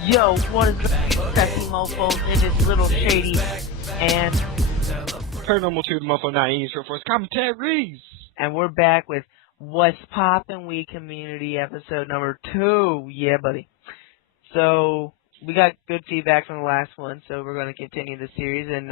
Yo, what is up, sexy mofos? It is Little Shady, and Paranormal 2, the Mofo 9 short for its commentaries. we're back with What's Poppin' We Community episode number 2. Yeah, buddy. So, we got good feedback from the last one, so we're going to continue the series, and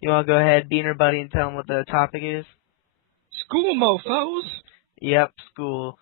you want to go ahead, Beaner Buddy, and tell them what the topic is? School mofos. Yep, school.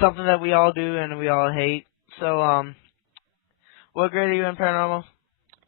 Something that we all do and we all hate. So, what grade are you in, Paranormal?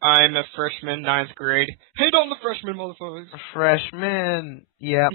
I'm a freshman, 9th grade. Hate on the freshman motherfuckers. A freshman. Yep.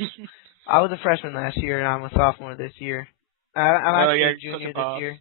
I was a freshman last year, and I'm a sophomore this year. I'm actually a junior this year.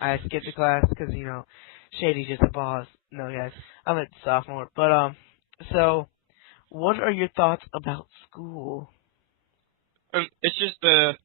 I skipped a class because, Shady's just a boss. No, guys, I'm a sophomore. But, so, what are your thoughts about school? It's just a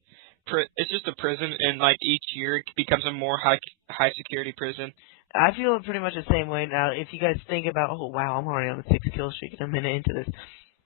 prison, and like each year it becomes a more high security prison. I feel pretty much the same way now. If you guys think about, oh wow, I'm already on the 6 kill streak, and I'm into this.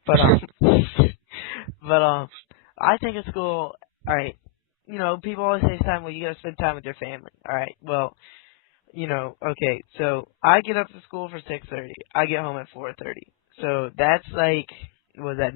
But I think of school. All right, people always say time. Well, you gotta spend time with your family. All right, well, okay. So I get up to school for 6:30. I get home at 4:30. So that's like, what was that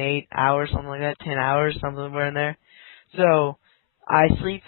8 hours, something like that, 10 hours, somewhere in there. So I should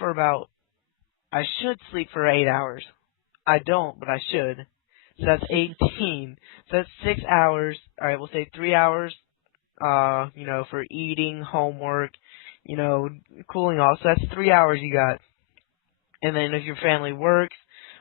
sleep for 8 hours. I don't, but I should. So that's 18. So that's 6 hours. All right, we'll say 3 hours, for eating, homework, cooling off. So that's 3 hours you got. And then if your family works,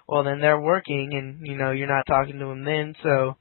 well, then they're working, and, you're not talking to them then. So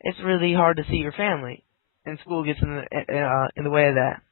it's really hard to see your family. And school gets in the way of that.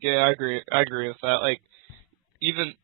Yeah, I agree with that. Like, even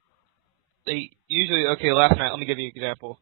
they usually last night. Let me give you an example.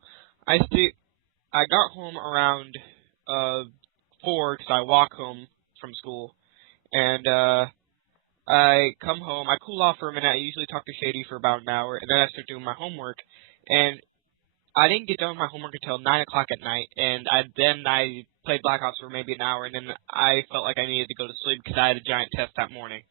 I got home around 4 because I walk home from school, and I come home. I cool off for a minute. I usually talk to Shady for about an hour, and then I start doing my homework. And I didn't get done with my homework until 9 o'clock at night, and I played Black Ops for maybe an hour, and then I felt like I needed to go to sleep because I had a giant test that morning.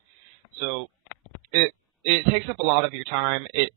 So it takes up a lot of your time. It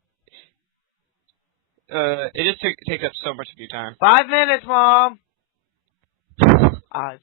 just takes up so much of your time. 5 minutes, Mom!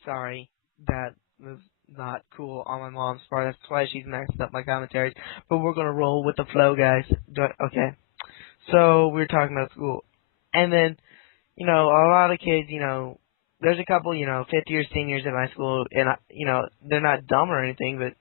Sorry. That was not cool on my mom's part. That's why she's messed up my commentaries. But we're going to roll with the flow, guys. Okay. So, we were talking about school. And then, a lot of kids, there's a couple, fifth year seniors in my school, and, they're not dumb or anything, but,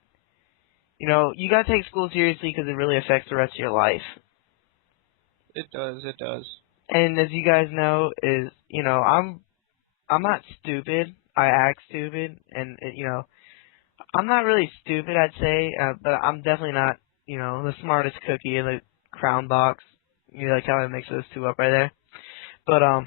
you got to take school seriously because it really affects the rest of your life. It does. And as you guys know, I'm not stupid. I act stupid, and I'm not really stupid, I'd say, but I'm definitely not, the smartest cookie in the crown box. You like how I mix those two up right there. But I'm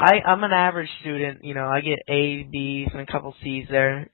an average student. I get A's, B's, and a couple C's there.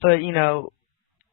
But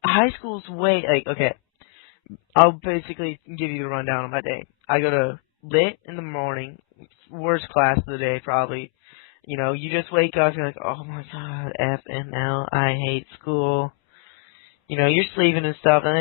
high school's way okay. I'll basically give you the rundown of my day. I go to lit in the morning, worst class of the day probably. You just wake up, you're like, oh my god, F and L, I hate school. You're sleeping and stuff, and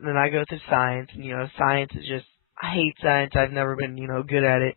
then I go to science, and science is just, I hate science, I've never been, good at it.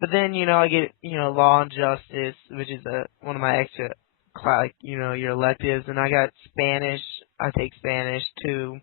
But then, I get, law and justice, which is one of my extra, your electives, and I got Spanish, I take Spanish too.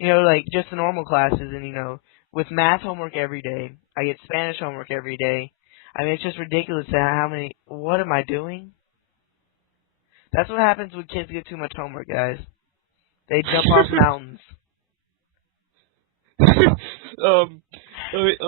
Like just the normal classes, and with math homework every day, I get Spanish homework every day. I mean, it's just ridiculous what am I doing? That's what happens when kids get too much homework, guys. They jump off mountains. Let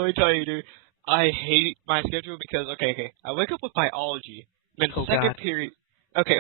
me tell you, dude. I hate my schedule because, okay. I wake up with biology. Then second period. Okay.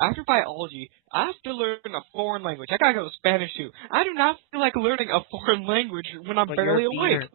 After biology, I have to learn a foreign language. I gotta go to Spanish too. I do not feel like learning a foreign language when I'm barely awake.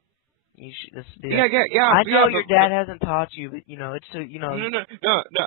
You should just be. Yeah. I know your dad hasn't taught you, but it's so No.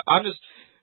I'm just,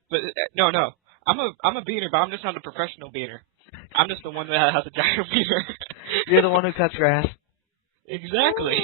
but no. I'm a beaner, but I'm just not a professional beaner. I'm just the one that has a giant beaner. You're the one who cuts grass. Exactly.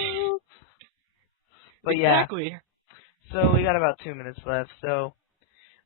But exactly. Yeah. So we got about 2 minutes left. So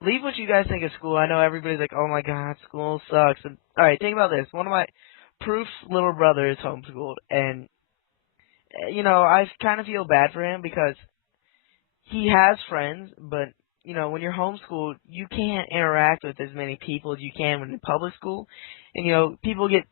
leave what you guys think of school. I know everybody's like, oh my god, school sucks. Alright, think about this. One of my Proof's little brother is homeschooled, and you know, I kind of feel bad for him because he has friends, but you know, when you're homeschooled, you can't interact with as many people as you can when in public school. And you know, people get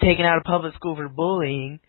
taken out of public school for bullying,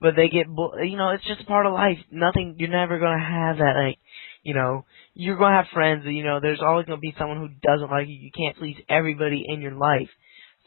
but they get, you know, it's just a part of life. Nothing, you're never gonna have that, like, you know, you're gonna have friends. You know, there's always gonna be someone who doesn't like you. You can't please everybody in your life,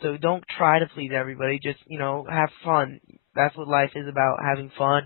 so don't try to please everybody. Just, you know, have fun. That's what life is about, having fun.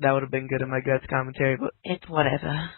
That would have been good in my guts commentary, but it's whatever.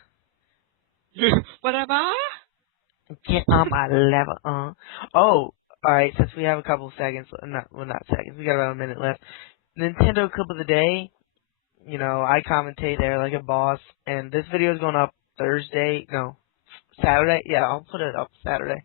Whatever. Get on my level, Oh, alright, since we have a couple seconds, not seconds, we got about a minute left. Nintendo Clip of the Day, you know, I commentate there like a boss, and this video is going up Thursday, no, Saturday, yeah, I'll put it up Saturday.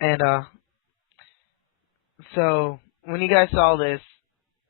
And, so, when you guys saw this,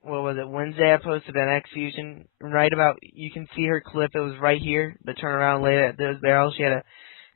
what was it, Wednesday, I posted an X Fusion, right about, you can see her clip, it was right here, the turnaround later at those barrels, she had a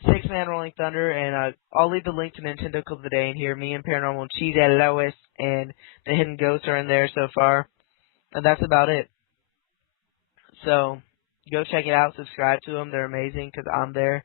6-man Rolling Thunder, and I'll leave the link to Nintendo Clip of the Day in here. Me and Paranormal Cheese at Lois, and the Hidden Ghosts are in there so far. And that's about it. So, go check it out, subscribe to them, they're amazing, because I'm there.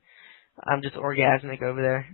I'm just orgasmic over there.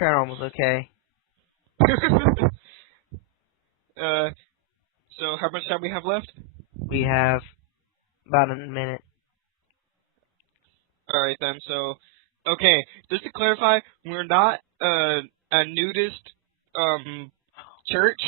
Paranormal's okay. So how much time we have left? We have about a minute. Alright then, so, okay, just to clarify, we're not, a nudist, church.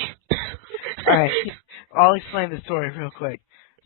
Alright, I'll explain the story real quick.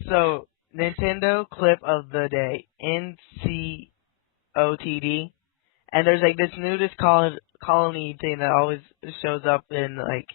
So, Nintendo Clip of the Day, NCOTD, and there's like this nudist colony thing that always shows up in like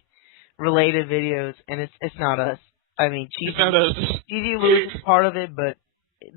related videos, and it's not us. I mean, It's not us. Cheesy Lou's is part of it, but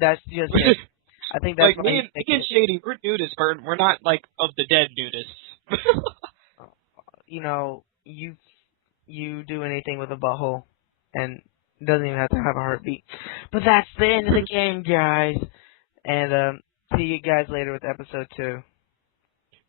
that's just it. I think that's Like, me and Shady, we're nudists, but we're not, like, of the dead nudists. you know, you do anything with a butthole, and it doesn't even have to have a heartbeat. But that's the end of the game, guys. And see you guys later with episode 2.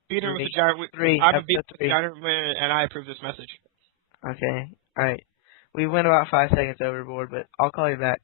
Beater with a giant. I'm a beater with a giant, and I approve this message. Okay, alright. We went about 5 seconds overboard, but I'll call you back.